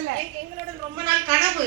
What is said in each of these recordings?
காலத்துல எங்களோட ரொம்ப நாள் கனவு.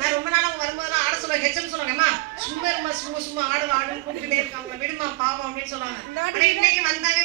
நான் ரொம்ப நாள் அவங்க வரும்போதெல்லாம் ஆட சொல்லுவாங்க. ஹெச்எம் சொல்லுவாங்க, அம்மா சும்மா இருமா, சும்மா ஆடுன்னு கூப்பிட்டுட்டே இருக்காங்க, விடுமா பாவம் அப்படின்னு சொல்லுவாங்க. ஆனா இன்னைக்கு வந்தாங்க,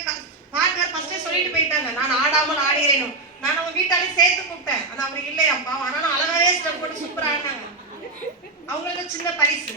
பாட்டு ஃபர்ஸ்டே சொல்லிட்டு போயிட்டாங்க, நான் ஆடாமல் ஆடுகிறேன். நான் அவங்க வீட்டாலையும் சேர்த்து கூப்பிட்டேன். ஆனா அப்படி இல்லையா பாவம். ஆனாலும் அழகாவே ஸ்டெப் போட்டு சூப்பரா ஆடினாங்க. அவங்களுக்கு சின்ன பரிசு.